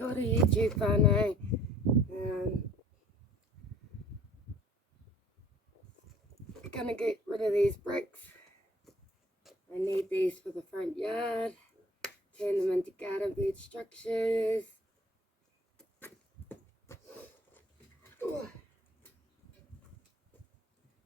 Kia ora YouTube whānau. I'm gonna get rid of these bricks. I need these for the front yard. Turn them into garden bed structures. Ooh.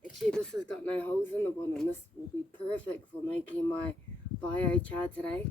Actually, this has got no holes in the bottom. This will be perfect for making my biochar today.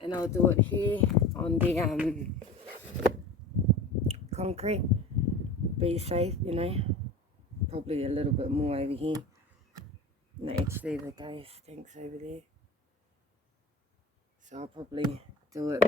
And I'll do it here on the concrete. Be safe, you know. Probably a little bit more over here. No, actually the gas tank's over there. So I'll probably do it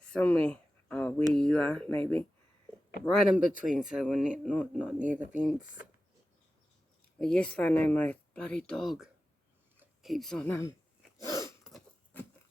somewhere where you are, maybe. Right in between, so we're not near the fence. But yes, whānau, my bloody dog keeps on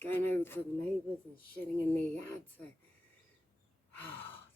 going over to the neighbours and shitting in their yard, so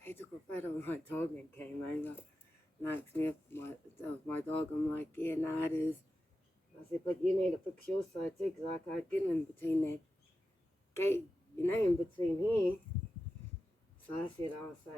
they took a photo of my dog and came over and asked me if my dog. I'm like, yeah, nah, it is. I said, but you need to fix your side too, because I can't get in between that gate, you know, in between here. So I said, oh, so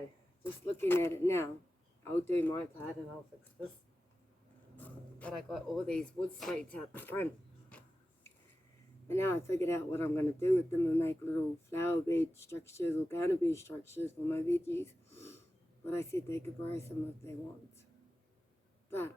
just looking at it now, I'll do my part and I'll fix this. But I got all these wood slates out the front. And now I figured out what I'm going to do with them and make little flower bed structures or garden bed structures for my veggies. But I said they could borrow some if they want. But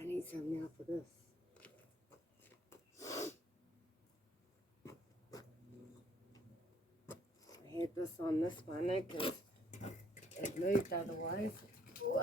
I need some now for this. I had this on this one because it moved otherwise. Ooh.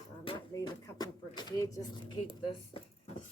I might leave a couple bricks here just to keep this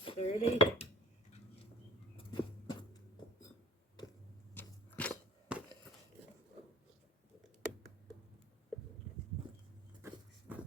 sturdy.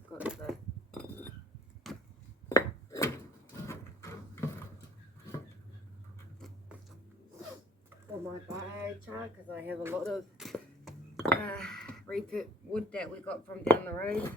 Got the for my biochar, because I have a lot of repurposed wood that we got from down the road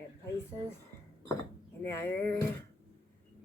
at places in our area,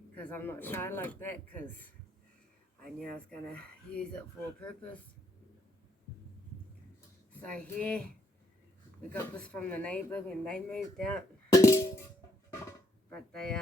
because I'm not shy like that, because I knew I was going to use it for a purpose. So here we got this from the neighbour when they moved out, but they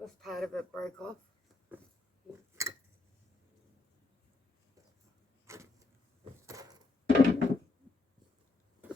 this part of it broke off.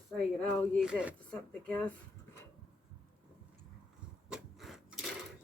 So, you know, I'll use that for something else. I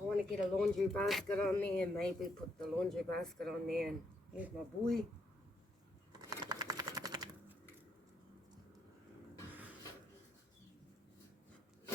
want to get a laundry basket on there and maybe put the laundry basket on there. And here's my boy. I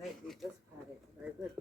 don't need this part, it's very good.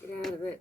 Get out of it.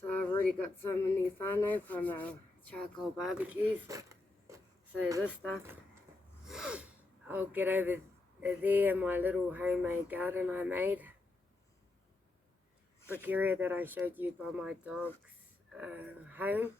So I've already got some in the whānau from our charcoal barbecues. So this stuff, I'll get over there in my little homemade garden I made. Brick area that I showed you by my dog's home.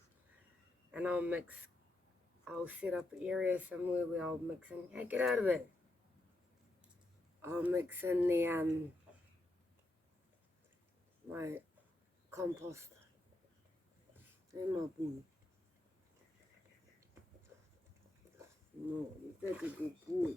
And I'll set up an area somewhere where I'll mix in, hey, get out of it. I'll mix in the, my compost. And my boo. No, you're such a good boy.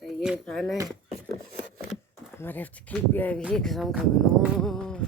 So yeah, whānau, I might have to keep you over here because I'm coming all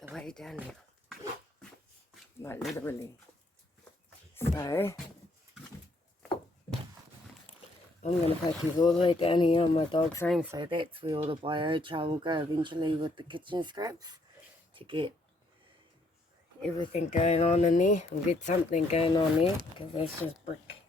the way down here. Like literally. So I'm going to pack these all the way down here on my dog's home, so that's where all the biochar will go eventually with the kitchen scraps to get everything going on in there. We'll get something going on there because that's just brick.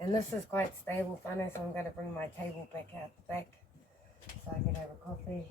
And this is quite stable, whānau, so I'm going to bring my table back out the back so I can have a coffee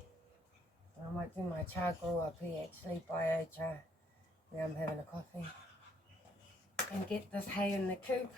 I might do my char grow up here actually, bio char, where I'm having a coffee. And get this hay in the coop.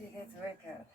See, that's a workout.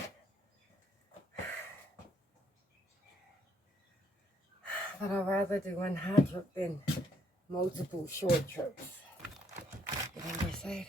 But I'd rather do one hard trip than multiple short trips. You know what I'm saying?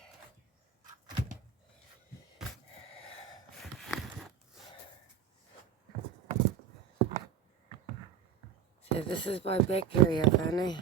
So this is my back area, funny.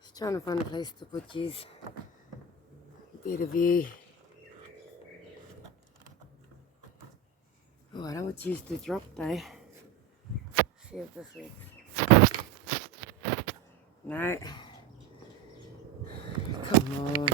Just trying to find a place to put these. Better view. Oh, I don't want to use the drop though. See if this works. No. Come on.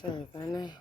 Sorry, Bunny.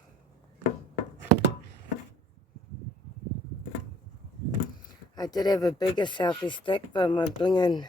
I did have a bigger selfie stick, but my blingin',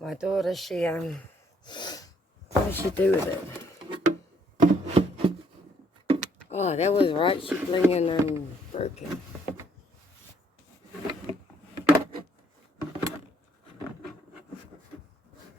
my daughter, she, what did she do with it? Oh, that was right, she blingin' broke it.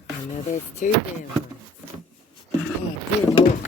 Oh, now there's two damn ones. Oh, dear Lord.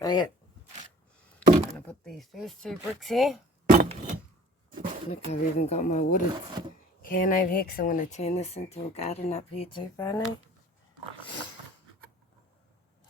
Right, I'm gonna put these first two bricks here. Look, I've even got my wooded can over here because I'm going to turn this into a garden up here too, finally.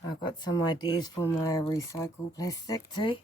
I've got some ideas for my recycled plastic too,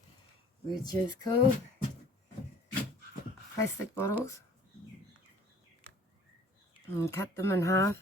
which is cool. Plastic bottles. And cut them in half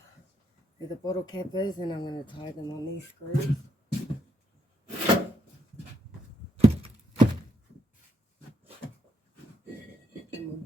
where the bottle cap is, and I'm going to tie them on these screws.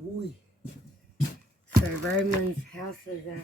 Boy. So Roman's house is a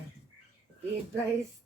bed base,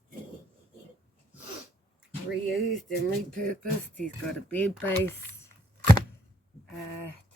reused and repurposed. He's got a bed base,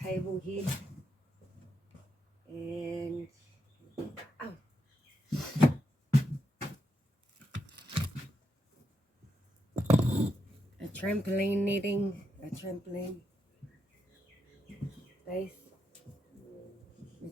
table head, and a trampoline netting, a trampoline base.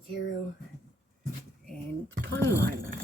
material and pond liner.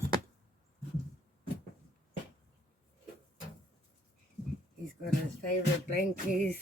He's got his favourite blankies.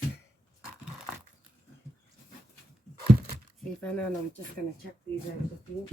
See if I know, I'm just going to chuck these over the fence.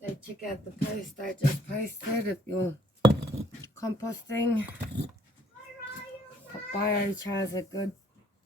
So check out the post I just posted if you're composting. Biochar is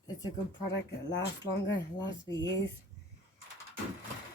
it's a good product. It lasts longer, it lasts for years.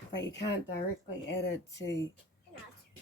But you can't directly add it to,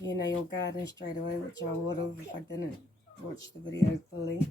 your garden straight away, which I would have if I didn't watch the video fully.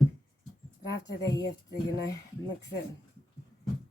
But after that, you have to, mix it.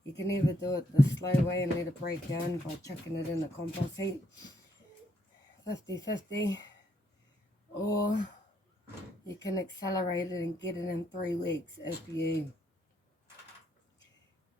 You can either do it the slow way and let it break down by chucking it in the compost heap, 50-50, or you can accelerate it and get it in 3 weeks if you,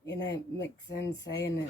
mix in, say, in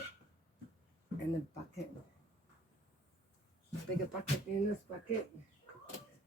a bucket. Bigger bucket than this bucket.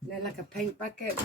Like a paint bucket.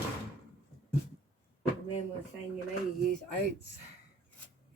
And then we're saying, you use oats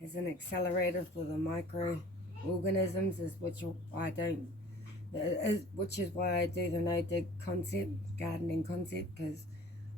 as an accelerator for the microorganisms, which is why I do the no-dig concept, gardening concept, because,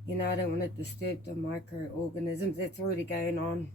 I don't want to disturb the microorganisms that's already going on,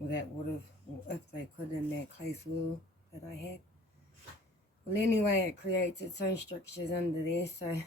or that would have, or if they could, in that clay soil that I had. Well, anyway, it creates its own structures under there, so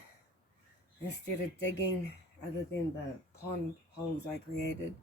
instead of digging, other than the pond holes I created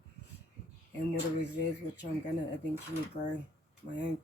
and water reserves, which I'm going to eventually grow my own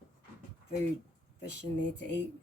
food, fish in there to eat,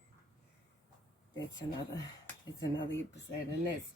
that's another episode, and that's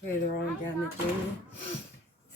further on down the journey.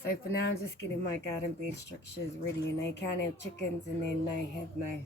So for now, I'm just getting my garden bed structures ready, and they can't have chickens, and then they have no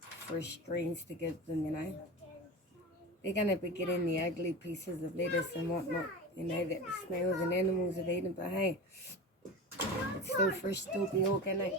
fresh greens to give them, They're going to be getting the ugly pieces of lettuce and whatnot, that the snails and animals have eaten, but hey, it's still fresh, still be organic.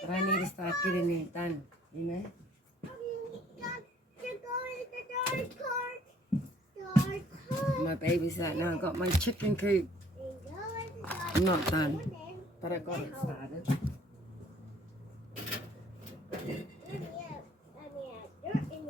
But I need to start getting it done, My baby's out now. I got my chicken coop. I'm not done, but I got it started.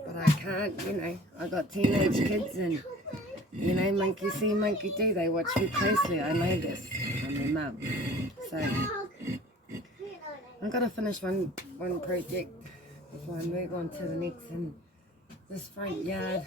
But I can't, I got teenage kids and, monkey see, monkey do. They watch me closely. I know this. I'm their mum. So, I've got to finish one project before I move on to the next. And this front yard,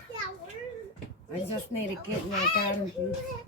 I just need to get my garden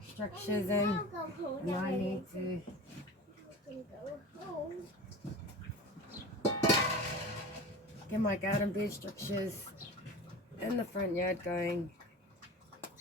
structures in. And I need to get my garden bed structures in the front yard going,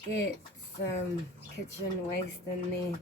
get some kitchen waste in there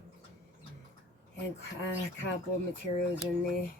and cardboard materials in there,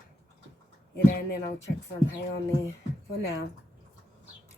and then I'll chuck some hay on there for now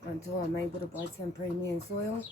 until I'm able to buy some premium soil,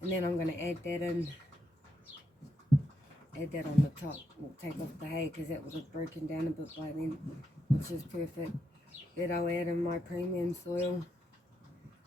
and then I'm going to add that on the top. We'll take off the hay because that would have broken down a bit by then, which is perfect. That I'll add in my premium soil,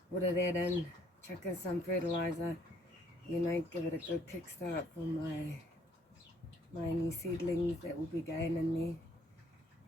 water that in, chuck in some fertilizer, give it a good kickstart for my new seedlings that will be going in there.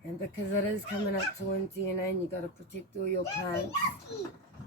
And because it is coming up to winter, and you got to protect all your plants.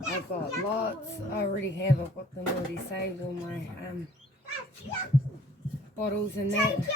I've got lots. I already have. I've got them already saved, all my bottles and that,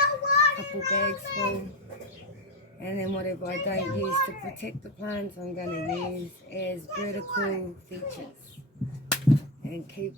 couple bags full. And then whatever I don't use to protect the plants, I'm going to use as vertical features. And keep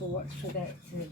a watch for that too.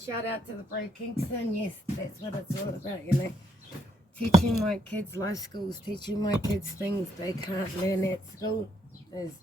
Shout out to the Bro Kingston. Yes, that's what it's all about, Teaching my kids life skills, teaching my kids things they can't learn at school is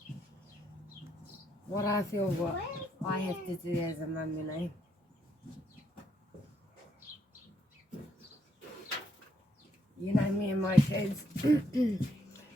what I feel what I have to do as a mum, Me and my kids,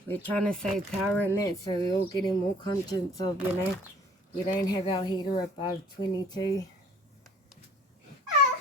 we're trying to save power in that, so we're all getting more conscious of, we don't have our heater above 22.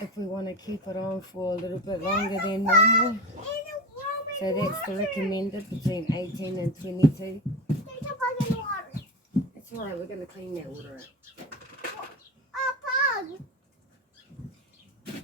If we want to keep it on for a little bit longer than normal. So that's the recommended, between 18 and 22. It's alright, we're going to clean that water out.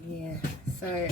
Yeah, so,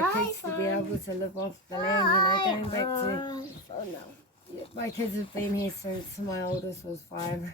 my kids to be able to live off the land, going back to... Oh no. Yeah, my kids have been here since my oldest was 5.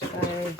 So...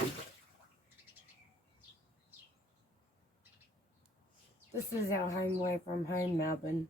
this is our home away from home, Melbourne.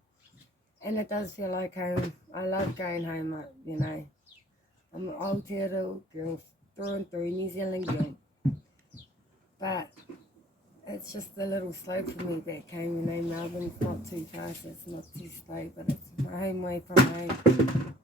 And it does feel like home. I love going home, I'm an Aotearoa girl, through and through, New Zealand girl. But it's just a little slow for me back home, Melbourne's not too fast, it's not too slow, but it's my home away from home.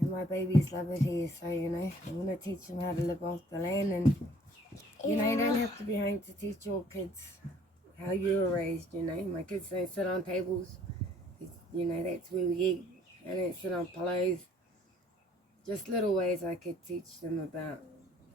And my babies love it here, so, I want to teach them how to live off the land. And, you don't have to be home to teach your kids how you were raised, My kids don't sit on tables. That's where we eat. I don't sit on pillows. Just little ways I could teach them about,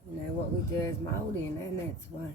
what we do as Māori, and that's why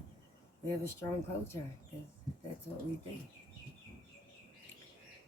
we have a strong culture, because that's what we do.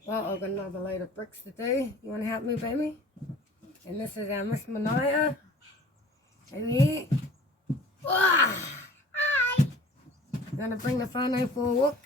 Well, I've got another load of bricks to do. You want to help me, baby? And this is our Miss Manaya. Over here. Hi! You want to bring the whānau for a walk?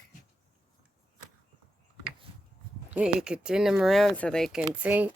Yeah, you could turn them around so they can see.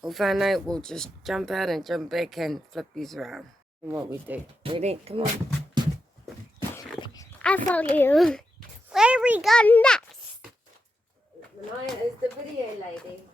Or whānau will just jump out and jump back and flip these around. And what we do. Ready? Come on. I follow you. Where we go next? Manaya is the video lady.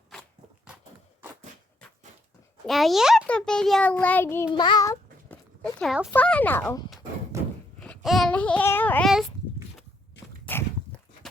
Now you're the video lady, Mom. The telephone. And here is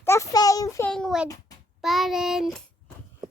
the same thing with buttons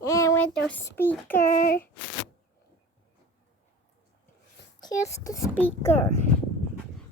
and with the speaker. Here's the speaker.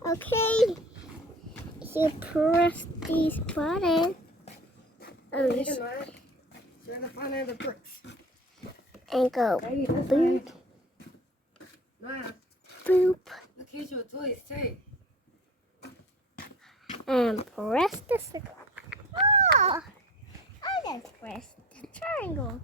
Okay. You press these buttons. Trying to find out the bricks. And go Baby, boop, Naya, boop. look, here's your toys too. And press the circle. Oh, I just pressed the triangle.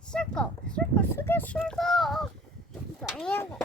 Circle, circle, circle, circle. Triangle.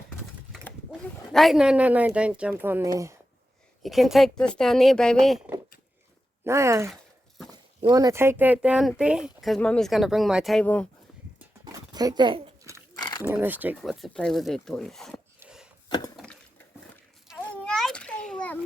Hey, no, don't jump on there. You can take this down there, baby. Naya, you want to take that down there? Because Mummy's going to bring my table. Take that. Yeah, let's check what's to play with their toys. I play with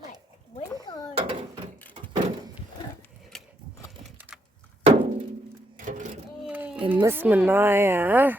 my window. And Miss Manaya.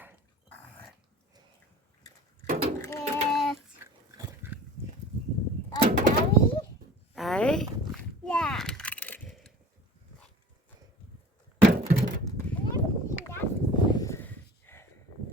It's a dummy. Hey? Yeah.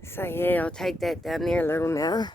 So yeah, I'll take that down there a little now.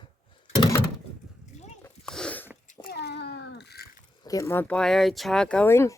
Get my biochar going.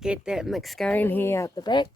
Get that mix going here out the back.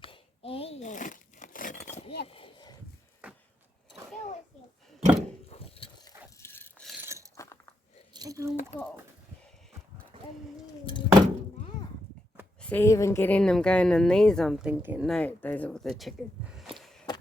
See, even getting them going in these, I'm thinking, no, those are the chicken.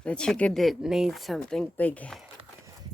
The chicken that needs something big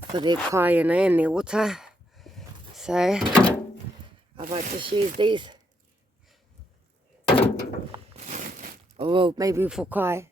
for their kai, and their water. So, I might just use these. Or maybe for kai.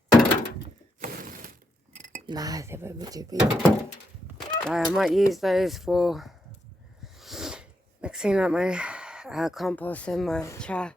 No, they might be too big. So I might use those for mixing up my compost and my char.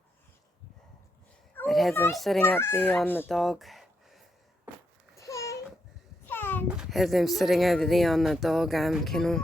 It has them sitting up there on the dog. Has them sitting over there on the dog kennel.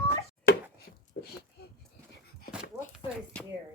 What's so scary?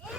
You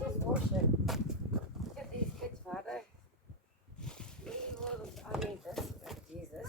just wash it. Get these kids, Father. I need this, but Jesus.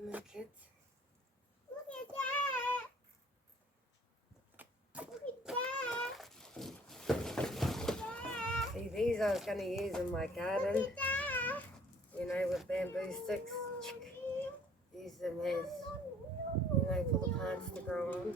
And the kids. See, these I was going to use in my garden, with bamboo sticks. Use them as, for the plants to grow on.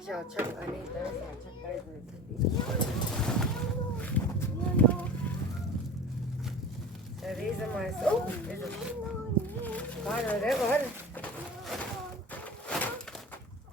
So I'll chuck, I need those, I'll chuck those in. So these are my, oh, there's a spider there, bud.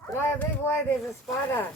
Try a big one, there's a spider.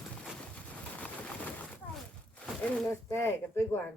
In this bag, a big one.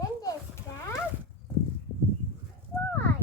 In this bag? Why?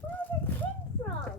Where did it come from?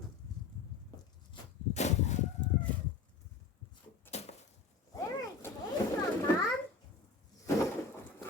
Where it came from, Mom?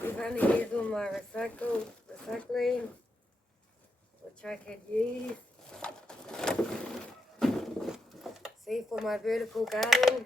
We've only used all my recycling, which I could use. See, for my vertical garden.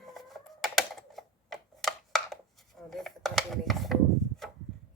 Oh, there's the puppy next door.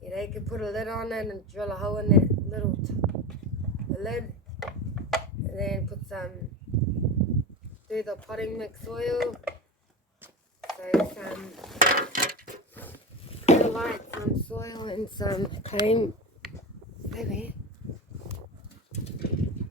Yeah, they could put a lid on it and drill a hole in that little lid. And then put do the potting mix soil. So perlite, some soil and some paint. Over here.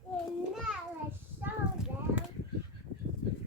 And now let's show them.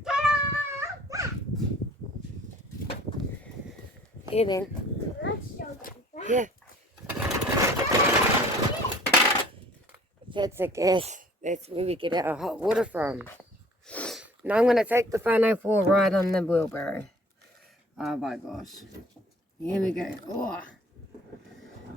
Ta-da! Here then. Let's show them that. Yeah. That's a gas. That's where we get our hot water from. Now I'm going to take the whānau for a ride on the wheelbarrow. Oh my gosh. Here we go. Oh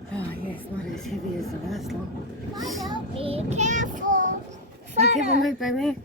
yeah, it's not as heavy as the last one. Father, be careful. Be careful, mate, baby.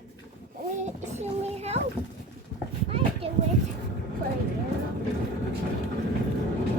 Should we help? I do it for you.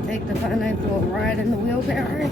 Take the whānau for a ride in the wheelbarrow.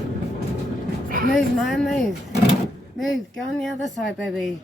Move, man, move. Move, go on the other side, baby.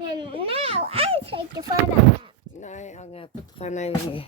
And now I take the photo out. No, I'm going to put the whānau in here.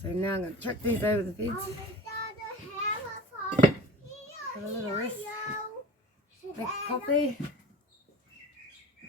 So now I'm going to chuck these over the fence. Have a little rest. Make a coffee.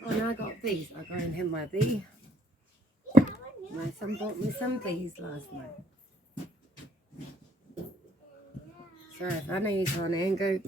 Oh, now I got these. I'll go and have my bee. My son bought me some bees last night. Sorry if I know you're on angle.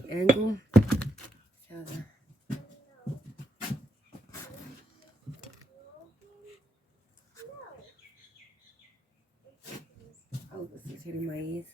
Oh, this is hitting my ears.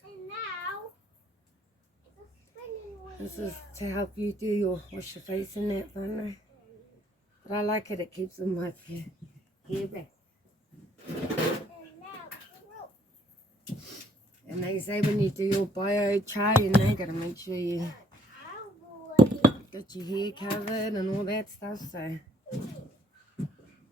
This is to help you wash your face in that whānau. But I like it, it keeps my hair back. And they say when you do your biochar, you gotta make sure you got your hair covered and all that stuff, so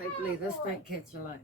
hopefully this don't catch your light.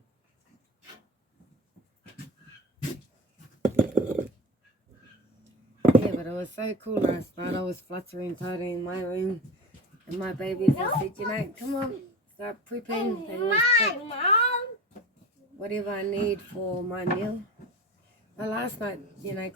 Yeah, but it was so cool last night. I was fluttering tidy in my room and my babies, I said, come on, start prepping. They always prep whatever I need for my meal. Well, last night,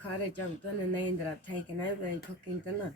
Carter jumped in and they ended up taking over and cooking dinner,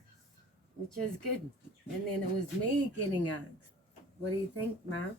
which is good. And then it was me getting asked, what do you think, Mom?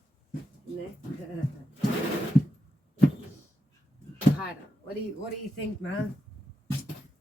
Carter, what do you think, Mom?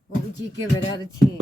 What would you give it out of 10?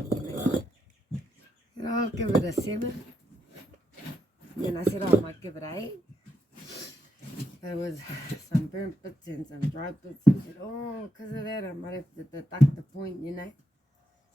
I'll give it a 7. And then I said, I might give it an 8. There was some burnt bits and some dry bits. I said, because of that, I might have to deduct the point,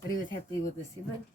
But he was happy with the 7.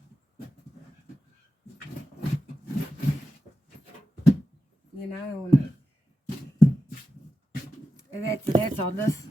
And that's on this.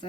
So,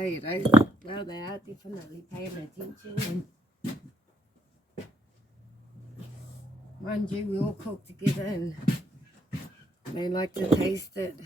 well, they are definitely paying attention. And mind you, we all cook together and they like to taste it.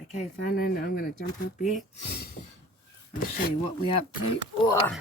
Okay, fine, and I'm going to jump up here. I'll show you what we're up to. Oh.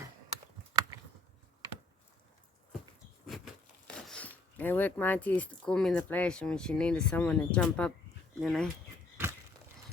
At work, my auntie used to call me the Flash, and when she needed someone to jump up,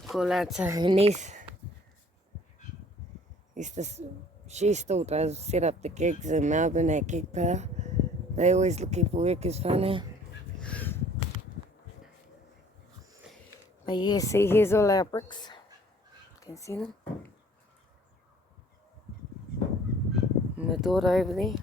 call out to her niece. She still does set up the gigs in Melbourne at Gig Power. They're always looking for workers, funny. But yeah, see, here's all our bricks. Can you see them? And the daughter over there.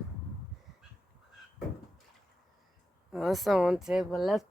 I also want to have a lift.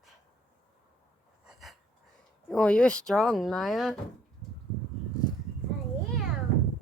Oh, you're strong, Naya. I am.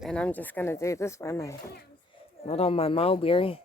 And I'm just going to do this one now. Not on my mulberry.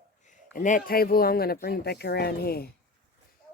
And that table I'm going to bring back around here.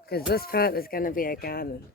Because this part is going to be a garden.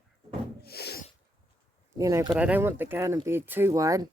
You know, but I don't want the garden bed too wide.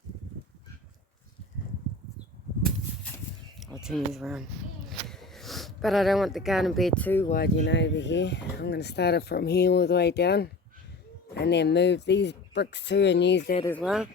I'll turn these around. But I don't want the garden bed too wide, you know, over here. I'm going to start it from here all the way down. And then move these bricks too and use that as well.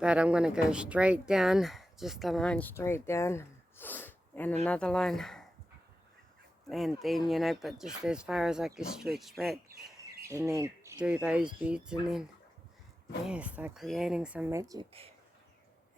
But I'm going to go straight down. Just a line straight down. And another line. And then, you know, but just as far as I can stretch back. And then do those beds and then, yeah, start creating some magic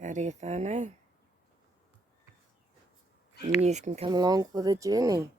out here, whānau. And you can come along for the journey.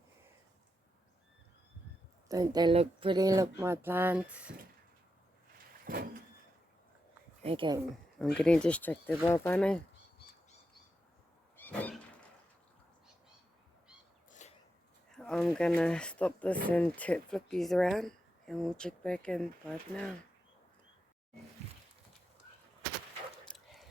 Don't they look pretty? Look, my plants. Okay, I'm getting distracted, well, whānau. I'm gonna stop this and flip these around and we'll check back in 5 now.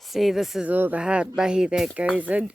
See, this is all the hard mahi that goes in.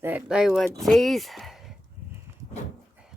That no one sees.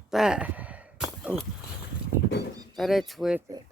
But it's worth it.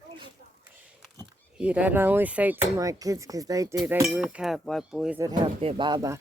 You don't always say to my kids, because they work hard, my boys that help their mama.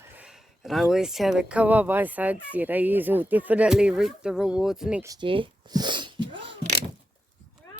And I always tell them, come on my sons, you know, you will definitely reap the rewards next year.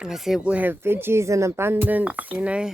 I said, we'll have veggies in abundance, you know.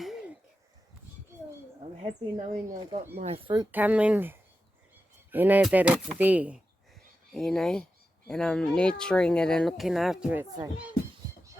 I'm happy knowing I got my fruit coming, you know, that it's there, you know. And I'm nurturing it and looking after it, so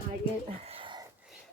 I get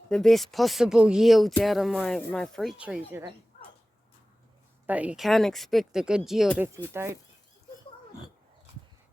the best possible yields out of my fruit trees, you know. But you can't expect a good yield if you don't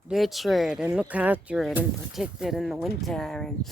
nurture it and look after it and protect it in the winter. And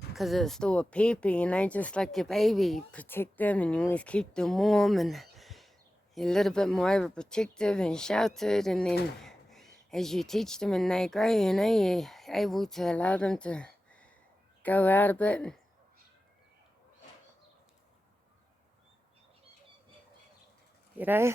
because it's still a peepee, you know, just like your baby, you protect them and you always keep them warm and you're a little bit more overprotective and sheltered. And then as you teach them and they grow, you know, you're able to allow them to go out a bit. You know,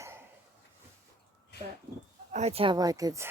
but I tell my kids,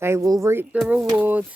they will reap the rewards,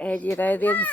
and you know, them,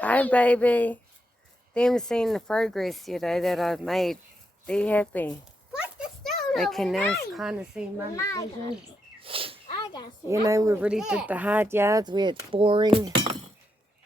hi baby, them seeing the progress, you know, that I've made, they're happy. They can now kind of see Mum's vision. You know, we already did the hard yards where it's boring,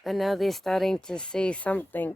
but now they're starting to see something,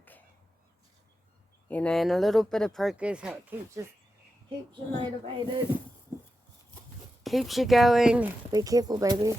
you know, and a little bit of progress, how it keeps you motivated, keeps you going. Be careful, baby.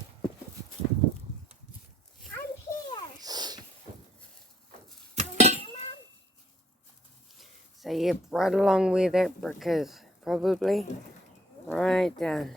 I'm here. So yeah, right along where that brick is, probably right down.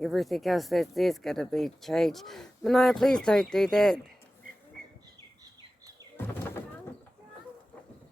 Everything else that's there's got to be changed. Mania, please don't do that.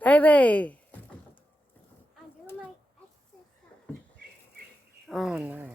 Baby! I'm doing my exercise. Oh no.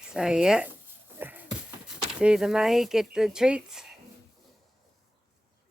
So yeah, do the mahi, get the treats.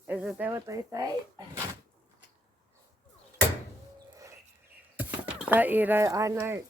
Isn't that what they say? But you know, I know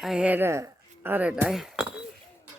I don't know,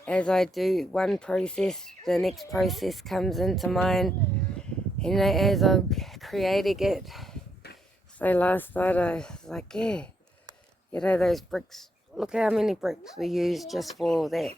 as I do one process, the next process comes into mind. You know, as I'm creating it. So last night I was like, yeah, you know, those bricks, look how many bricks we use just for that.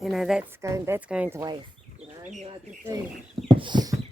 You know, that's going to waste. You know, and I can do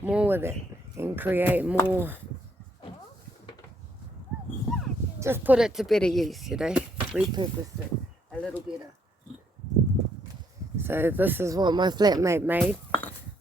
more with it and create more. Just put it to better use, you know, repurpose it a little better. So this is what my flatmate made.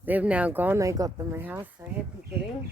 They've now gone, they got them a house, so happy for them.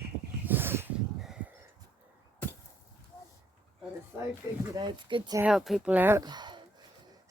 But it's so good, you know. It's good to help people out.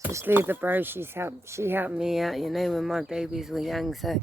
Especially the bro, she helped me out, you know, when my babies were young. So,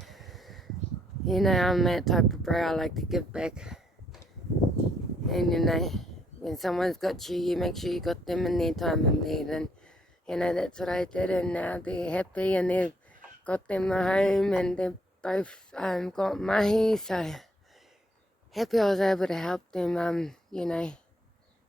you know, I'm that type of bro. I like to give back. And, you know, when someone's got you, you make sure you got them in their time of need. And, you know, that's what I did. And now they're happy and they've got them a home and they've both got mahi. So, happy I was able to help them, you know,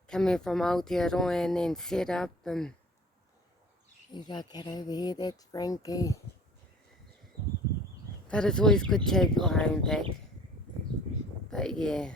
coming from Aotearoa and then set up. And there's our cat over here, that's Frankie. But it's always good to have your home back. But yeah,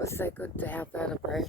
it's so good to help out a bro.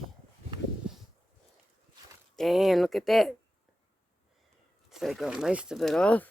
Damn, look at that. So I got most of it off.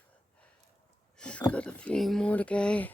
Just got a few more to go.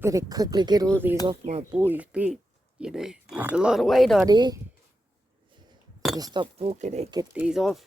Better quickly get all these off my boy's bed. You know, there's a lot of weight on here. Better stop talking and get these off.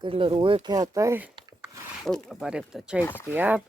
Good little workout though. Oh, I might have to change the arm.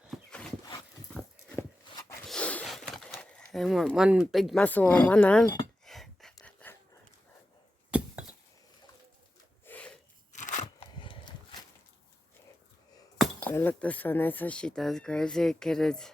I want one big muscle on one arm. So look, this one, that's what she does, grabs her kittens.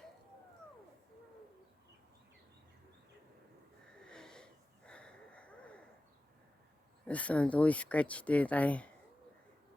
This one's always scratched there though.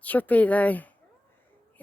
Trippy though.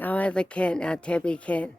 Our other cat, our tabby cat,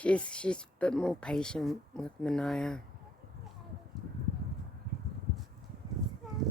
she's a bit more patient with Manaya.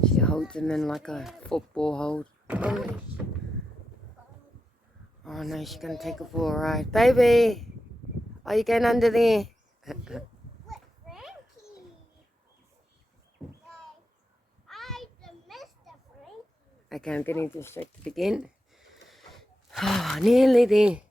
She holds him in like a football hold. Oh no, she's gonna take her for a ride. Baby, are you going under there? Okay, I'm getting distracted again. Oh, nearly there.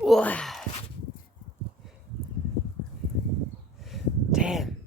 Wow. Damn.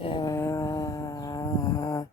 Yeah.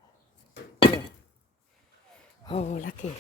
Oh, lucky.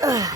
Okay.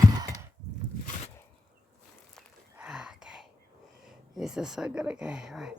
This is so good. Okay, right.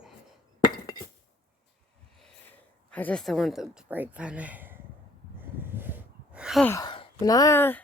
I just don't want them to break funny. Oh, nah.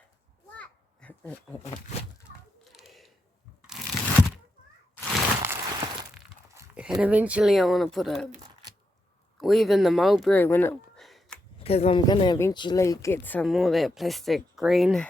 And eventually I want to put a weave in the mulberry when it, because I'm going to eventually get some more of that plastic green.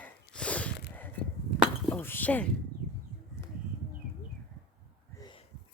Oh shit.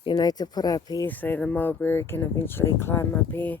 You know, to put up here so the mulberry can eventually climb up here.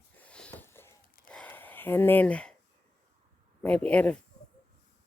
And then maybe add a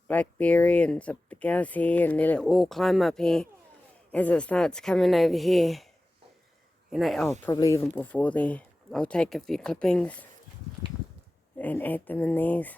blackberry and something else here and let it all climb up here as it starts coming over here. You know, oh, probably even before then. I'll take a few clippings and add them in these.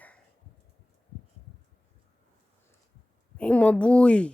Hey, my boy.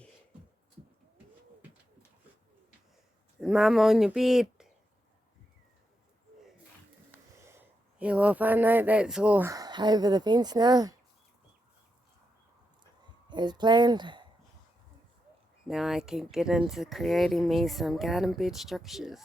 Is Mama on your bed? Yeah, well, if I know that's all over the fence now, as planned, now I can get into creating me some garden bed structures.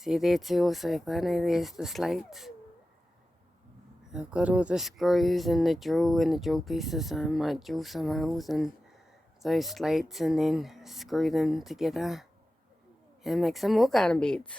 See there too, also funny, there's the slates. I've got all the screws and the drill pieces, so I might drill some holes in those slates and then screw them together and make some more garden beds.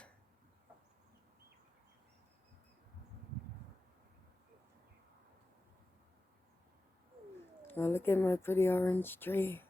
Oh, look at my pretty orange tree.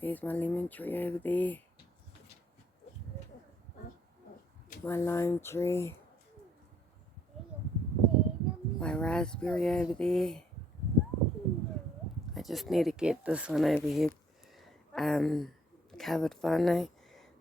There's my lemon tree over there. My lime tree. My raspberry over there. I just need to get this one over here covered finally.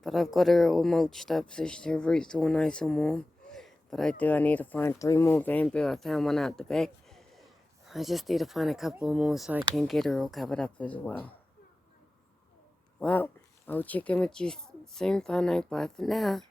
But I've got her all mulched up so her roots all nice and warm. But I need to find 3 more bamboo. I found one out the back. I just need to find a couple more so I can get her all covered up as well. Well, I'll check in with you soon, whānau. Bye for now.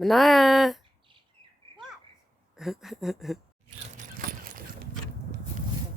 Manaya!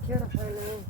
Kia ora whānau.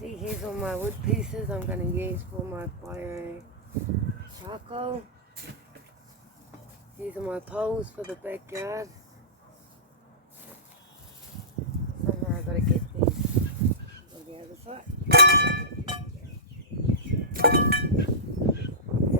See, here's all my wood pieces I'm going to use for my bio charcoal. These are my poles for the backyard. Somehow I've got to get these on the other side.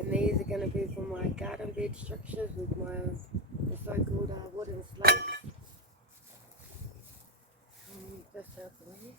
And these are going to be for my garden bed structures with my the so-called wooden slates. Just out the way.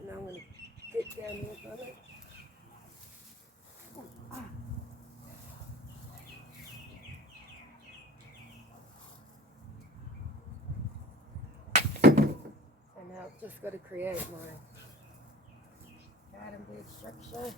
And I'm going to get down here on it. And now I've just got to create my garden bed structure.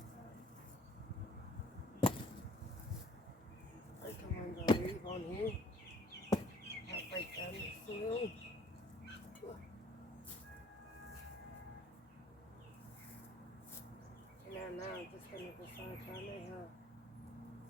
Broken ones I leave on here. I'll break down the soil. And now I'm just going to decide how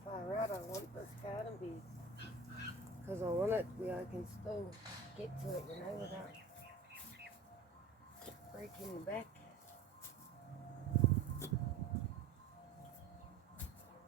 far out I want this garden bed. Because I want it where I can still get to it, without breaking the back.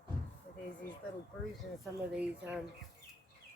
So there's these little grooves in some of these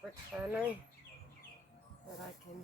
bricks that I can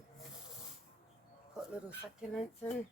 put little succulents in.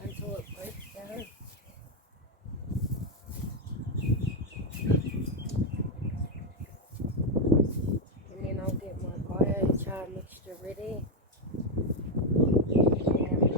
Until it breaks down. And then I'll get my biochar mixture ready. And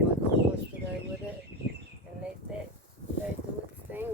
my compost to go with it. And let that go do its thing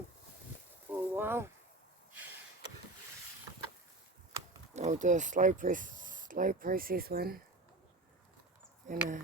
for a while. I'll do a slow process one. And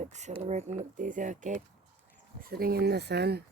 accelerate. And look, there's our cat sitting in the sun.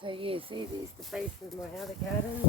So yeah, see, there's the base of my other garden,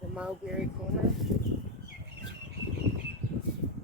the mulberry corner.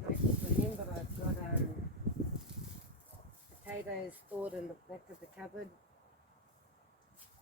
Not just for him, but I've got potatoes stored in the back of the cupboard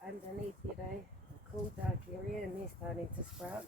underneath, a cool dark area, and they're starting to sprout.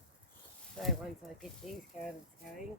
So once I get these gardens going,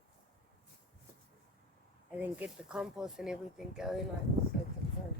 and then get the compost and everything going, I also put some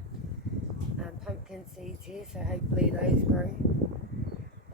pumpkin seeds here, so hopefully those grow.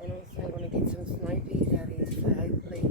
And also I want to get some snow peas out here, so hopefully,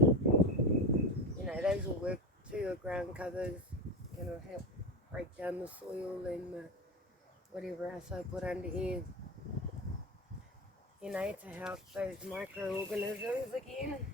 those will work too, ground covers, help break down the soil and whatever else I put under here, to help those microorganisms again.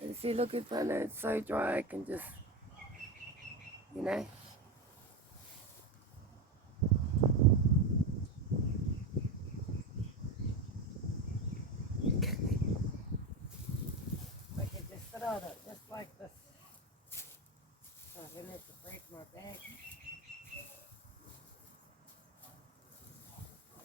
And see, look at that, it's so dry, I can just, I can just sit on it, just like this. So I don't have to break my back.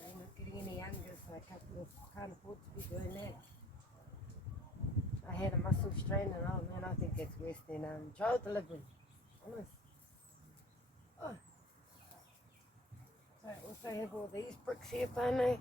I'm not getting any younger, so I can't afford to be doing that. I had a muscle strain, and oh man, I think it's worse than child delivery. Honest. Oh. So I also have all these bricks here, whānau.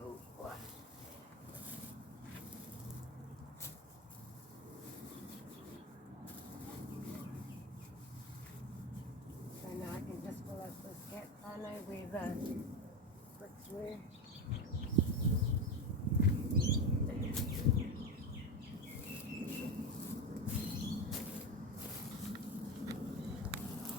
Cool. So now I can just fill up this gap, whānau, where the bricks were.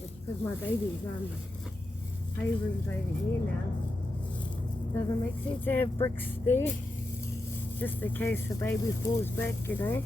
It's because my baby's hay room's over here now. Doesn't make sense to have bricks there, just in case the baby falls back, you know.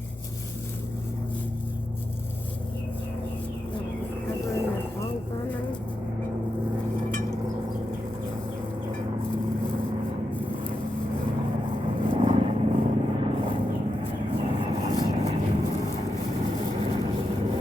Just covering the holes on them.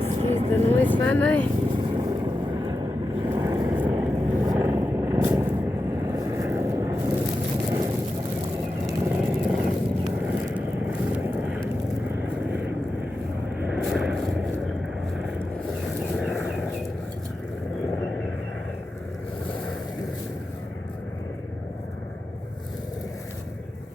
Excuse the noise, Fano.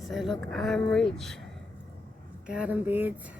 So look, arm reach, garden beds.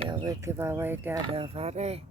So we give our way down the valley.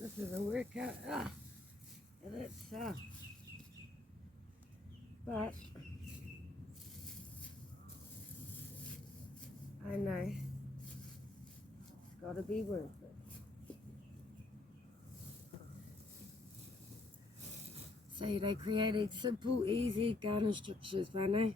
This is a workout. And it's but I know it's got to be worth it. So they created simple, easy garden structures, I know.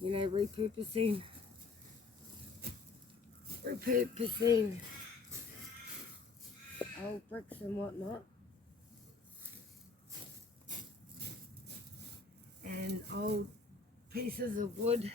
You know, repurposing old bricks and whatnot, and old pieces of wood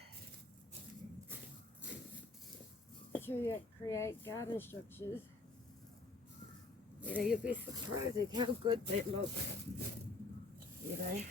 to create garden structures. You know, you'll be surprised at how good they look, you know,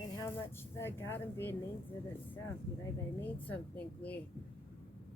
and how much the garden bed needs it itself. You know, they need something where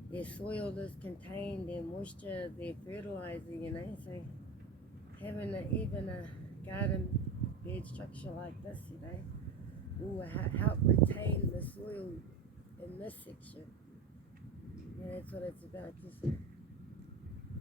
their soil is contained, their moisture, their fertilizer, you know. So having even a garden bed structure like this, you know, will help retain the soil in this section. You know, that's what it's about, just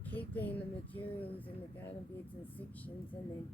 keeping the materials in the garden beds in sections, and then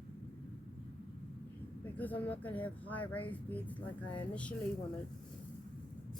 because I'm not going to have high raised beds like I initially wanted,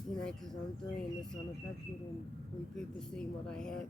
you know, because I'm doing this on a budget and repurposing what I have.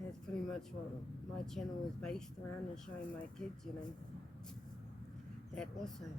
That's pretty much what my channel is based around, and showing my kids, you know, that also.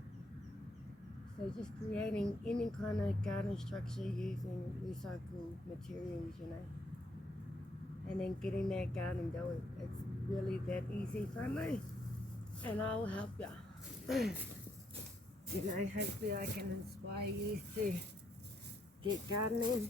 So just creating any kind of garden structure using recycled materials, you know, and then getting that garden going. It's really that easy for me, and I'll help you. You know, hopefully I can inspire you to get gardening.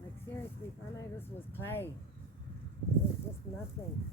Like seriously, I know this was clay. It was just nothing.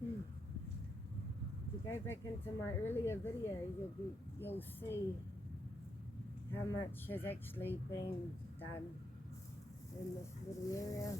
If you go back into my earlier videos, you'll see how much has actually been done in this little area.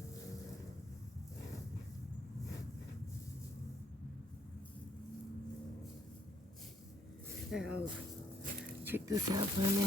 So check this out for me.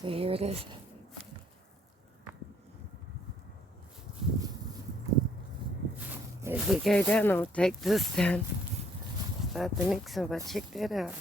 So here it is. As we go down, I'll take this down. Start the next one, but check that out.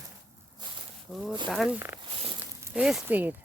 All done. First bed.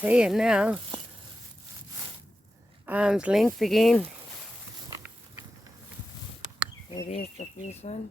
See it now. Arm's length again. So there's the first one.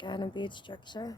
Garden bed structure.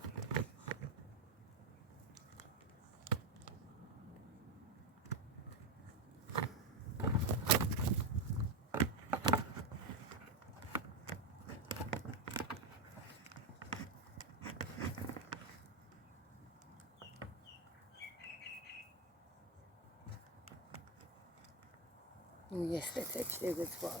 Oh yes, that's actually a good spot.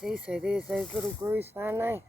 See, so there's those little grooves, aren't they?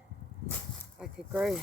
Like a groove.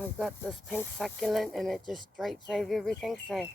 I've got this pink succulent and it just drapes over everything, so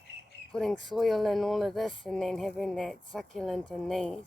putting soil in all of this and then having that succulent in these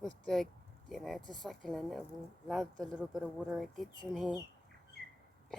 with the, it's a succulent, it will love the little bit of water it gets in here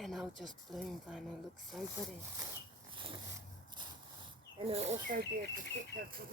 and it'll just bloom and it looks so pretty. And it'll also be a protector for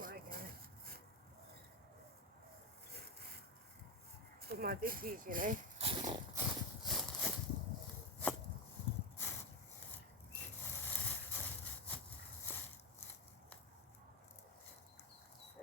my veggies,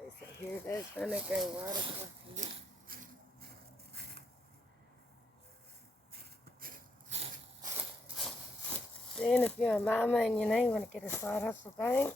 So here it is, gonna go right across here. Then if you're a mama and you want to get a side hustle going,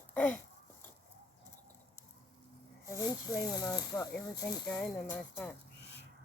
eventually when I've got everything going and I start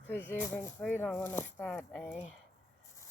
preserving food, I want to start a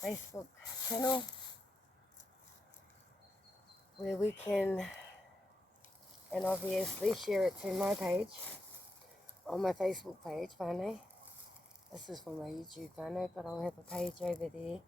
Facebook channel where we can, and obviously share it to my page, on my Facebook page, whānau. This is for my YouTube whānau, but I'll have a page over there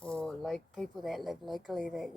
for people that live locally that,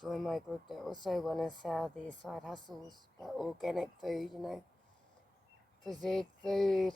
join my group that also want to sell their side hustles, organic food, preserved food.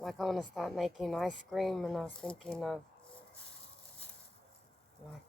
Like I want to start making ice cream, and I was thinking of like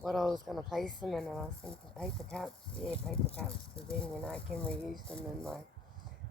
what I was going to place them in, and I was thinking paper cups, because then, I can reuse them in my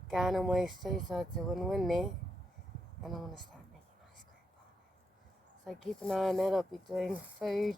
garden waste too, so it's a win-win there. And I want to start making ice cream. So keep an eye on that. I'll be doing food,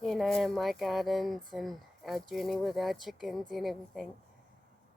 in my gardens and our journey with our chickens and everything.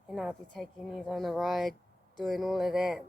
I'll be taking you on a ride, doing all of that.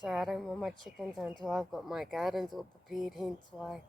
So I don't want my chickens until I've got my gardens all prepared, hence why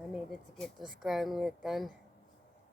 I needed to get this ground work done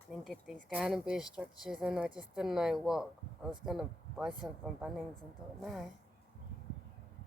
and get these garden burr structures, and I just didn't know what. I was going to buy some from Bunnings and thought, no.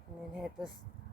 And then had this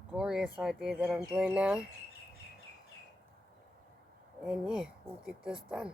glorious idea that I'm doing now. And yeah, we'll get this done.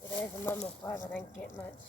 But as a mum of five, I don't get much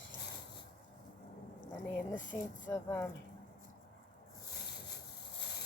money in the sense of,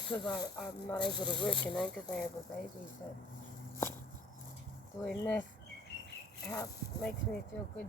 because I'm not able to work, because I have a baby, but doing this makes me feel good,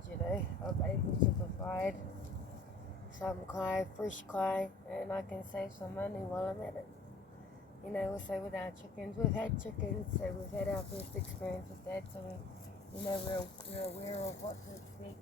I'm able to provide some fresh kai, and I can save some money while I'm at it. Also with our chickens, we've had chickens, so we've had our first experience with that, so we're aware of what to expect.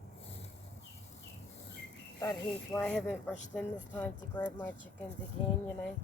But hence why I haven't rushed in this time to grab my chickens again,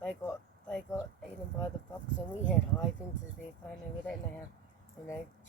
They got eaten by the fox, and we had high fences there, we don't know how,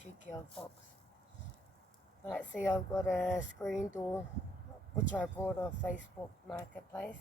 cheeky old fox. But see, I've got a screen door, which I bought off Facebook Marketplace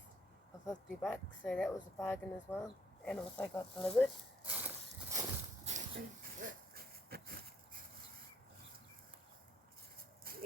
for $50, so that was a bargain as well, and also got delivered.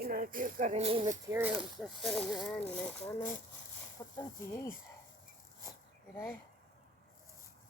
If you've got any materials just sitting around, put them to use,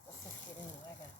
Let's just get in the wagon.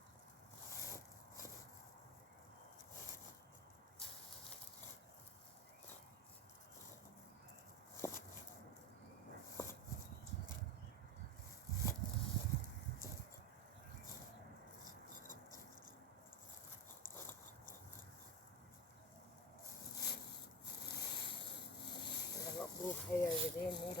There's a lot more hay over there, need a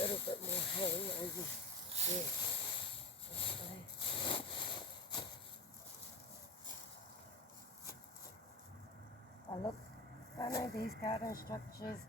little bit more hay over there. Look, I know these garden structures,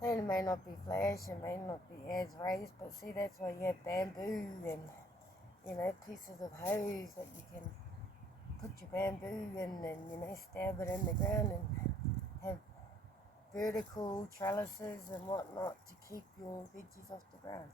they may not be flash, it may not be as raised, but see, that's why you have bamboo and, pieces of hose that you can put your bamboo in and, stab it in the ground and have vertical trellises and whatnot to keep your veggies off the ground.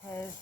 Because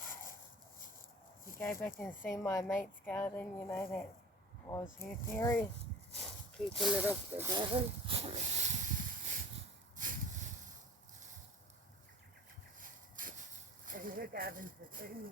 if you go back and see my mate's garden, that was her theory, keeping it off the ground. her garden's the same.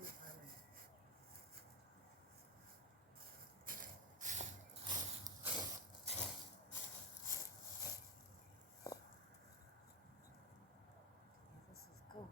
This is cool.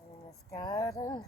And in this garden,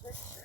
structure.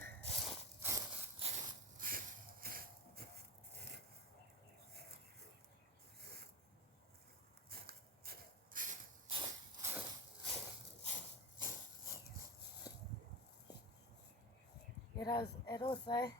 It also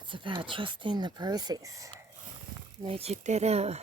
it's about trusting the process. Now check that out.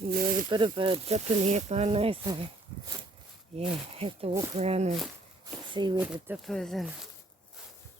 There's a bit of a dip in here, I know, so yeah, have to walk around and see where the dip is and,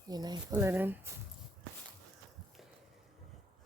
you know, pull it in.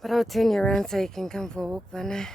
But I'll turn you around so you can come for a walk, I know.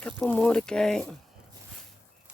Couple more to go.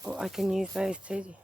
Oh, I can use those too.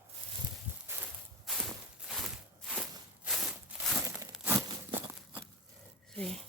See?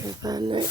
Can find that.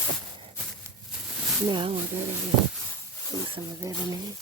Now we're going to pull some of that in here,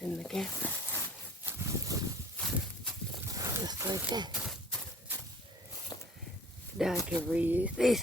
in the gap. Just like that. Now I can reuse these.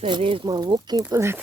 So there's my walking for the day.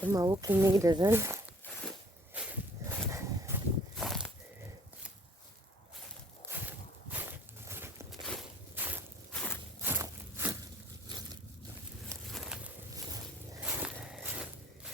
Get my walking meters in.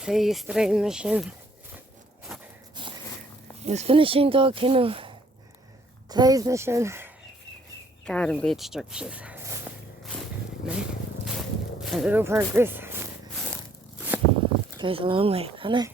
So yesterday's mission was finishing dog kennel. Today's mission, garden bed structures. No? A little progress goes a long way, I know.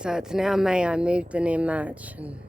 So it's now May, I moved in in March and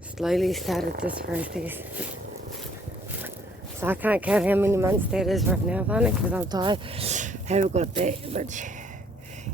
slowly started this process. So I can't count how many months that is right now, Vana, because I'm tired. Haven't got that much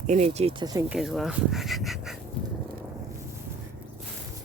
energy to think as well.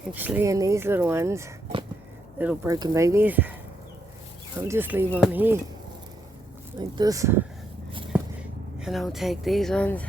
Actually, in these little ones, little broken babies, I'll just leave on here, like this. And I'll take these ones.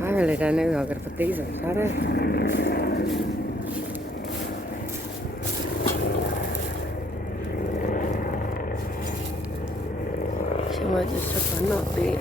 I really don't know where I'm going to put these ones, I don't. She might just slip a knot there.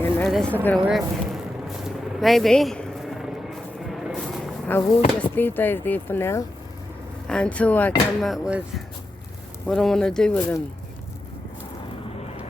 Yeah, no, that's not going to work. Maybe. I will just leave those there for now until I come up with what I want to do with them,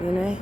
you know.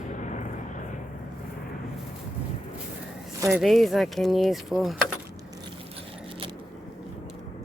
So these I can use for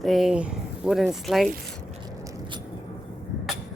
the wooden slates.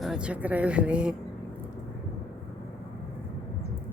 I'll chuck it over there.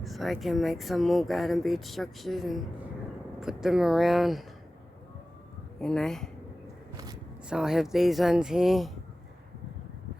So I can make some more garden bed structures and put them around, you know. So I'll have these ones here.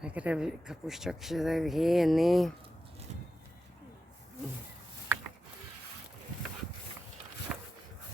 I could have a couple structures over here and there.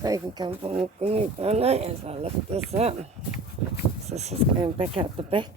So you can come from walking with me as I lift this up. So this is going back out the back.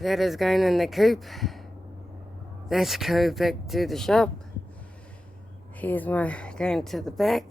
That is going in the coop. That's going back to the shop. Here's my going to the back.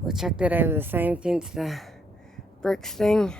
We'll chuck that over the same fence, the bricks thing.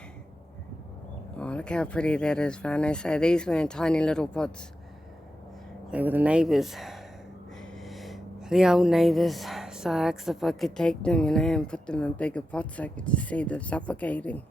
Oh, look how pretty that is, Vano. So these were in tiny little pots. They were the neighbours, the old neighbours. So I asked if I could take them, you know, and put them in bigger pots. I could just see them suffocating.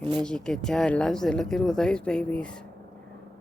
And as you can tell, it loves it. Look at all those babies,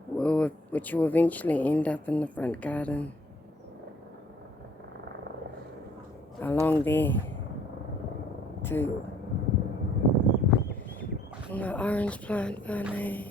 which will eventually end up in the front garden. along there too. My orange plant down there.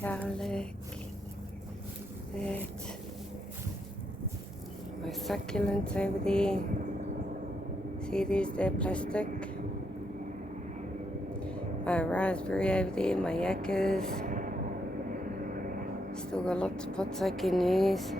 Garlic. That. My succulents over there. See, there's that plastic. My raspberry over there, my yuccas. Still got lots of pots I can use.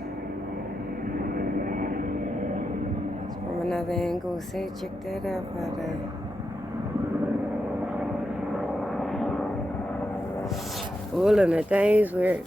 From another angle, see, check that out, all in a day's work.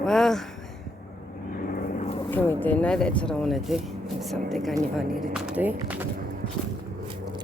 Well, what can we do? No, that's what I want to do. It's something I knew I needed to do.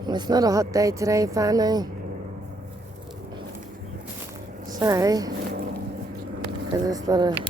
It's not a hot day today, whānau. So, I just thought to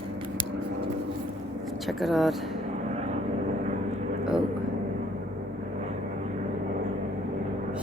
check it out. Oh.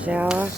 Shower.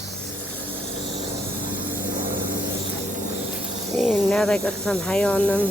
And now they got some hay on them.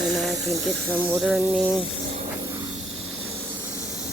And I can get some water in there.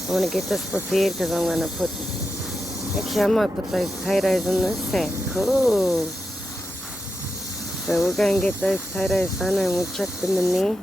I want to get this prepared because I'm going to put, actually I might put those potatoes in this sack. Cool. So we're going to get those potatoes done and we'll chuck them in there.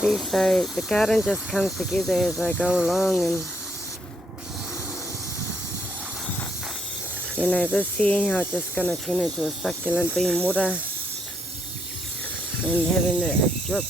See, so the garden just comes together as I go along, and you know, this here I'm just going to turn into a succulent bean water and having a drip,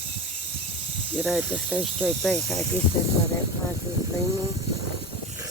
you know, just go straight back. I guess that's why that plant is leaning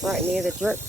right near the drip.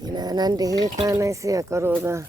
You know, and under here, whānau, see, I got all the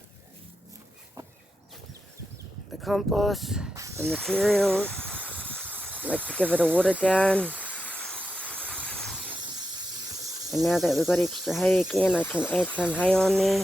compost, the materials. I like to give it a water down. And now that we've got extra hay again, I can add some hay on there.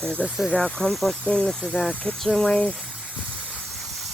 So this is our composting, this is our kitchen waste.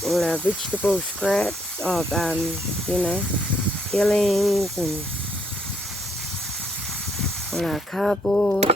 All our vegetable scraps of, you know, peelings and all our cardboard.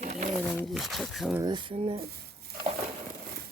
Yeah, let me just chuck some of this in there.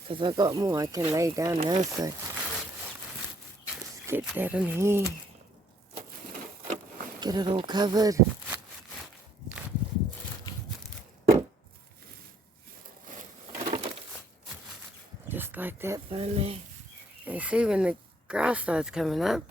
Because I got more I can lay down now, so just get that in here. Get it all covered. Just like that, whānau. And see, when the grass starts coming up,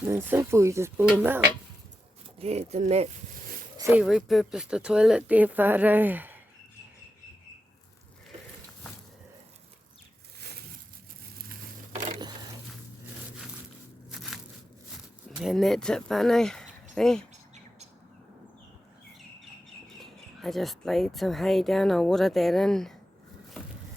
then simple, you just pull them out. Yeah, it's in that. See, repurposed the toilet there, whānau. And that's it, whānau. See? I just laid some hay down, I watered that in.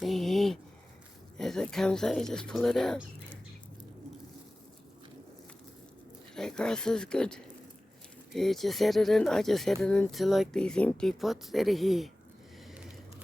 See, as it comes out, you just pull it out. That grass is good. You just add it in. I just add it into like these empty pots that are here.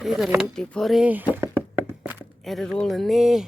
You got an empty pot here. Add it all in there.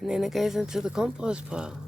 And then it goes into the compost pile.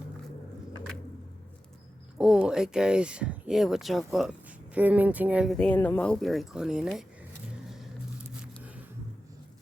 Or it goes, yeah, which I've got fermenting over there in the mulberry corner, you know.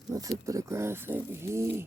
Let's a bit of grass over here.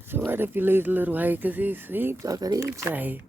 It's alright if you leave a little hay, because there's heaps, I got heaps of hay.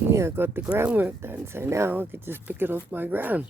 Yeah, I got the groundwork done, so now I can just pick it off my ground.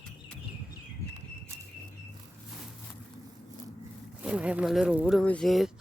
And have my little water reserves.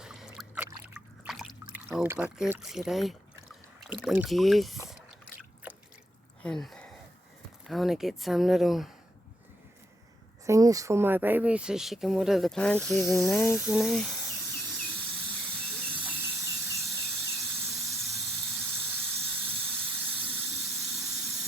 Old buckets, you know, put them to use. And I want to get some little things for my baby so she can water the plants using those, you know.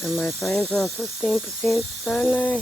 And my phone's on 15%, whānau.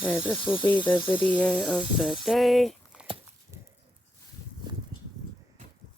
So this will be the video of the day.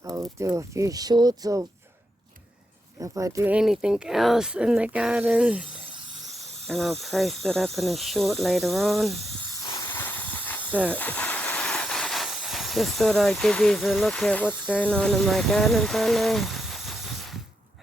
I'll do a few shorts of if I do anything else in the garden, and I'll post it up in a short later on. But just thought I'd give you a look at what's going on in my garden, whānau.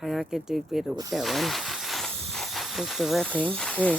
Hey, I could do better with that one. With the wrapping, yeah.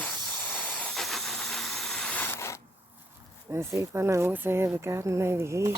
Now see, whānau also have a garden over here.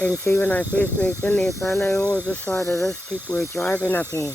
And see, when I first moved in there, whānau, all the side of this, people were driving up here.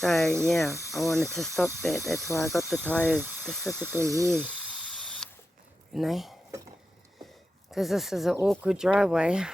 So yeah, I wanted to stop that. That's why I got the tyres specifically here. You know? Because this is an awkward driveway.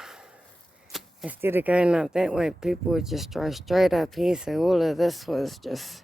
Instead of going up that way, people would just drive straight up here. So all of this was just,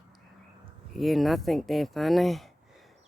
yeah, nothing there, whānau.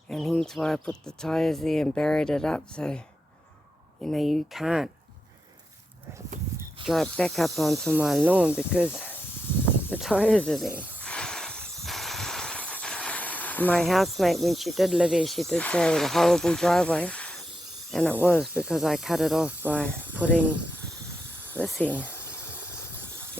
And hence why I put the tyres there and buried it up. So, you know, you can't drive back up onto my lawn because the tyres are there. My housemate, when she did live here, she did say it was a horrible driveway. And it was, because I cut it off by putting this here,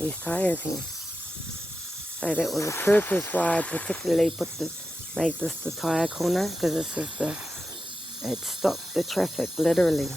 these tyres here. So that was a purpose why I particularly made this the tyre corner, because this is it stopped the traffic, literally,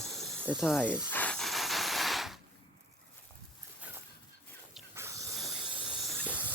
the tyres.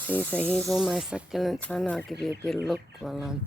See, so here's all my succulents, and I'll give you a better look while I'm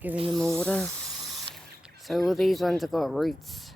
giving them water. So all these ones have got roots,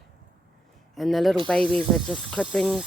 and the little babies are just clippings,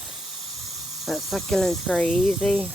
but succulents grow easy.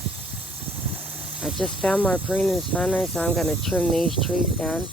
I just found my pruners, whānau, so I'm going to trim these trees down.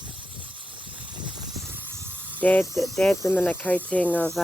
Dab them in a coating of,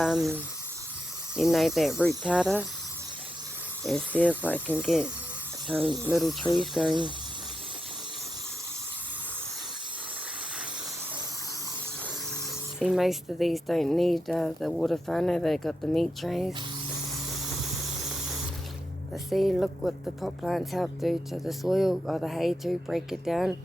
you know, that root powder, and see if I can get some little trees going. See, most of these don't need the water, whānau, they got the meat trays. But see, look what the pot plants help do to the soil, or the hay too, break it down.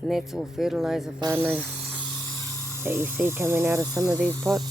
And that's all fertiliser, whānau, that you see coming out of some of these pots.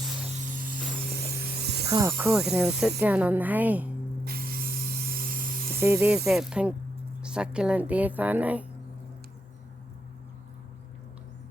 Oh, cool, I can have a sit down on the hay. See, there's that pink succulent there, whānau.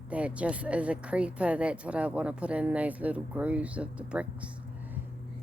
That just is a creeper. That's what I want to put in those little grooves of the bricks.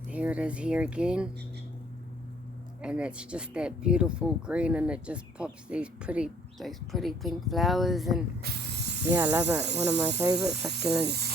Here it is here again. And it's just that beautiful green, and it just pops those pretty pink flowers. And yeah, I love it. One of my favourite succulents.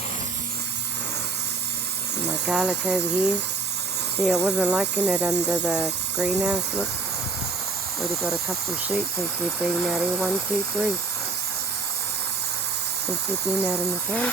And my garlic over here. See, I wasn't liking it under the greenhouse, look. Already got a couple of shoots since they've been out here. 1, 2, 3. Since they've been out in the sun.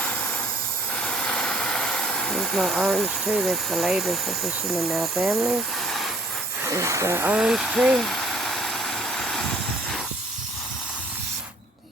There's my orange tree. That's the latest addition in our family. There's the orange tree.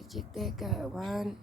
Check that go. 1,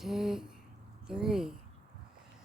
2, 3.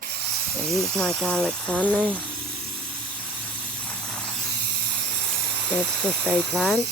So here's my garlic, whānau. That's just a plant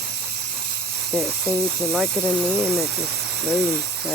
that seemed to like it in there, and it just blooms. So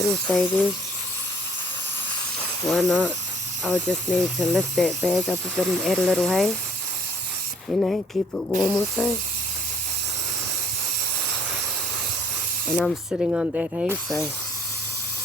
it'll stay there. Why not? I'll just need to lift that bag up a bit and add a little hay. You know, keep it warm also. And I'm sitting on that hay, so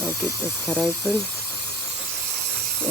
I'll get this cut open.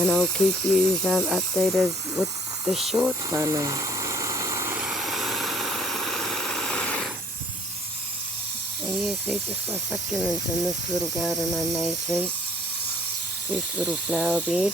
And I'll keep you updated with the shorts, whānau. And yes, these are my succulents in this little garden I made too. This little flower bed.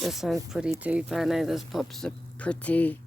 This one's pretty too, whānau. This pops a pretty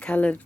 coloured,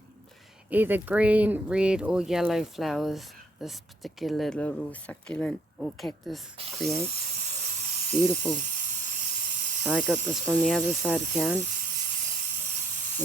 either green, red or yellow flowers. This particular little succulent or cactus creates. Beautiful. So I got this from the other side of town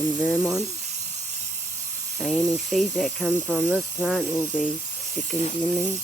in Vermont. So any seeds that come from this plant will be second generation,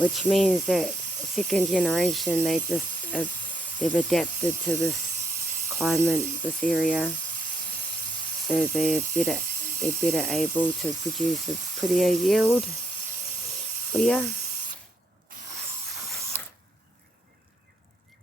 which means that second generation, they've adapted to this climate, this area, so they're better able to produce a prettier yield. But yeah.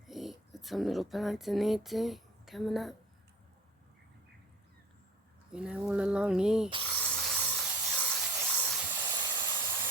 Hey, got some little plants in there too, coming up. You know, all along here.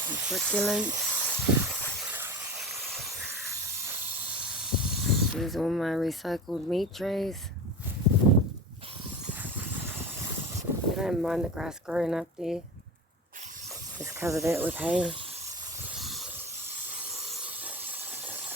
Some succulents. These are all my recycled meat trays. I don't mind the grass growing up there. Just cover that with hay.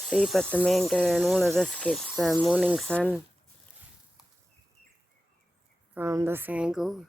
See, but the mango and all of this gets the morning sun from this angle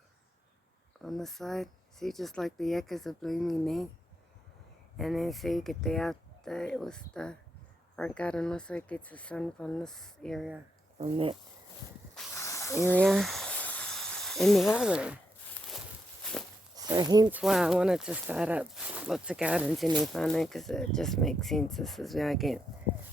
on the side. See, just like the yuccas are blooming there. And then see, you get the front garden also gets the sun from this area, from that area in the other. So hence why I wanted to start up lots of gardens in there, whānau, because it just makes sense. This is where I get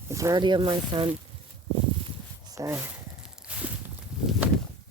the majority of my sun. So,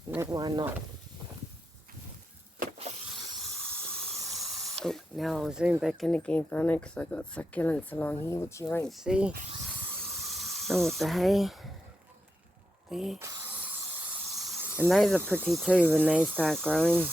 why not? Oh, now I'll zoom back in again, whānau, because I've got succulents along here, which you won't see. Oh, with the hay there. And those are pretty too when they start growing.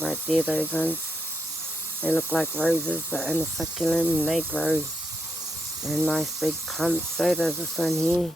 Right there, those ones. They look like roses, but in a succulent, and they grow in nice big clumps. So does this one here.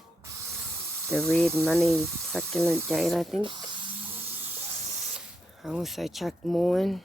The red money succulent jade, I think. I also chucked more in.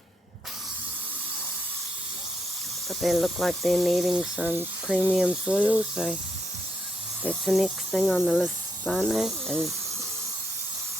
But they look like they're needing some premium soil, so that's the next thing on the list, whānau, is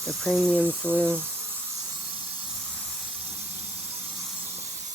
the premium soil.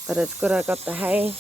But it's good I got the hay.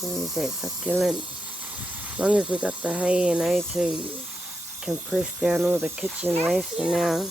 There's that succulent. As long as we got the hay and to compress down all the kitchen waste for now.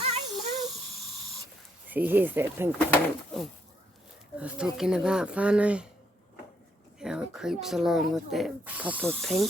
See, here's that pink plant. Oh, I was talking about, whānau. How it creeps along with that pop of pink.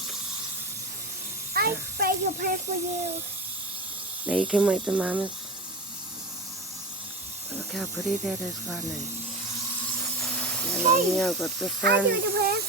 I sprayed your plant for you. Now you can wait the mamas. Look how pretty that is, whānau. And here I've got this one. I do the plant.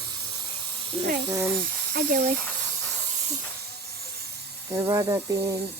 This one. I do it. Go right at the end.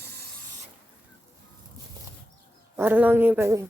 Right along here, baby.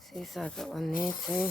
See, so I've got one there too.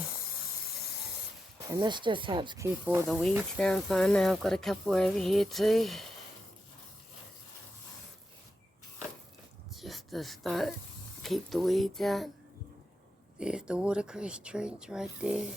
And this just helps keep all the weeds down, whānau. I've got a couple over here too. Just to keep the weeds out. There's the watercress trench right there.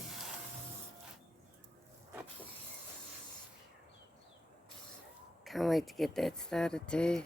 Can't wait to get that started too.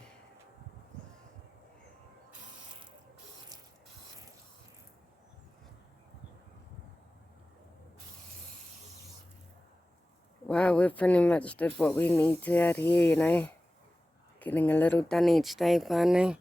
Wow, we've pretty much did what we need to out here, you know. Getting a little done each day, whānau.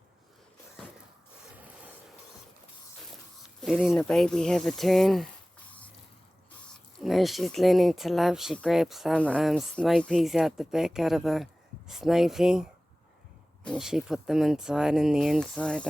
Letting the baby have a turn. Now she's learning to love. She grabbed some snow peas out the back out of a snow pea. And she put them inside in the inside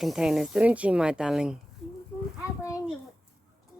containers. Didn't you, my darling? I went in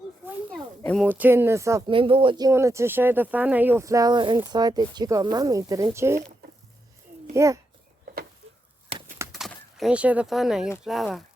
these windows. And we'll turn this off. Remember what you wanted to show the whānau, your flower inside that you got mummy, didn't you? Yeah. Go and show the whānau, your flower.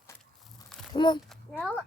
Come on. No,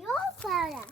your flower.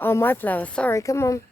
Oh, my flower. Sorry, come on.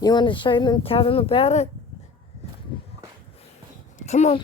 You want to show them, tell them about it? Come on.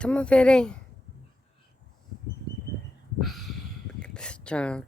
Come on, Freddy. Look at this child.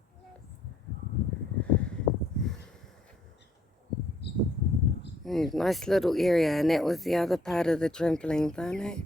Nice little area, and that was the other part of the trampoline, whānau.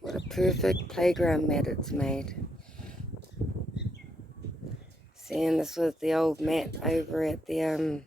What a perfect playground mat it's made. See, and this was the old mat over at the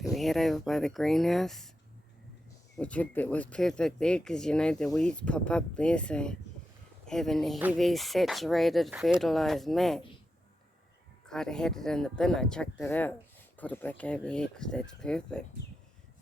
that we had over by the greenhouse, which was perfect there because, you know, the weeds pop up there, so having a heavy saturated fertilized mat. Kind of had it in the bin, I chucked it out, put it back over here because that's perfect.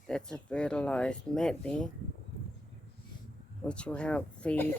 That's a fertilized mat there, which will help feed,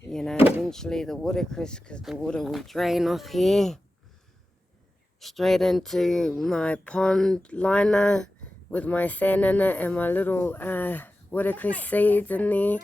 eventually the watercress, because the water will drain off here straight into my pond liner with my sand in it and my little watercress seeds in there,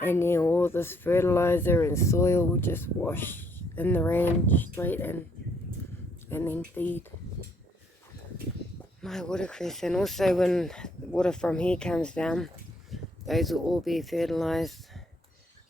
and then all this fertilizer and soil will just wash in the rain straight in and then feed my watercress. And also when the water from here comes down, those will all be fertilized.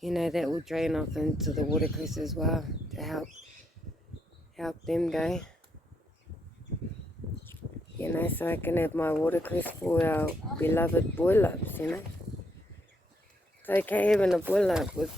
That will drain off into the watercress as well to help them go. So I can have my watercress for our beloved boil-ups, It's okay having a boil-up with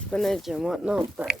spinach and whatnot, but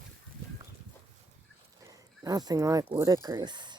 nothing like watercress.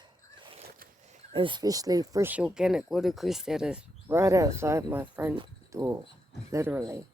Especially fresh organic watercress that is right outside my front door, literally.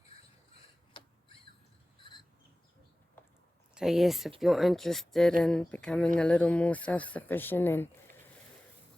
So yes, if you're interested in becoming a little more self-sufficient and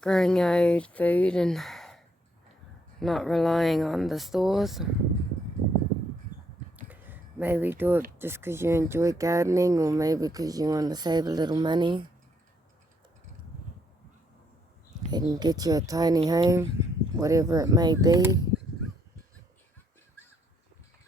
growing your own food and not relying on the stores, maybe do it just because you enjoy gardening, or maybe because you want to save a little money and get you a tiny home, whatever it may be,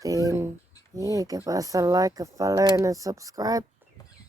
then yeah, give us a like, a follow and a subscribe.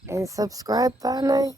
And subscribe, whānau.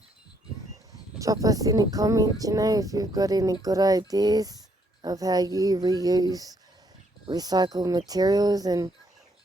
Drop us any comments, if you've got any good ideas of how you reuse recycled materials, and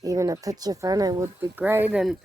even a picture, whānau, would be great. And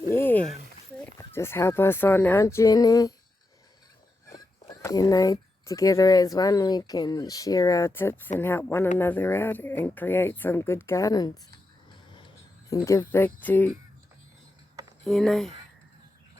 yeah, just help us on our journey. Together as one, we can share our tips and help one another out and create some good gardens and give back to,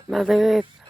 Mother Earth.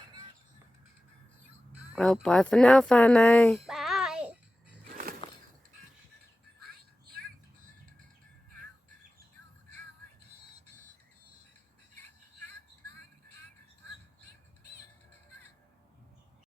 Well, bye for now, whānau. Bye.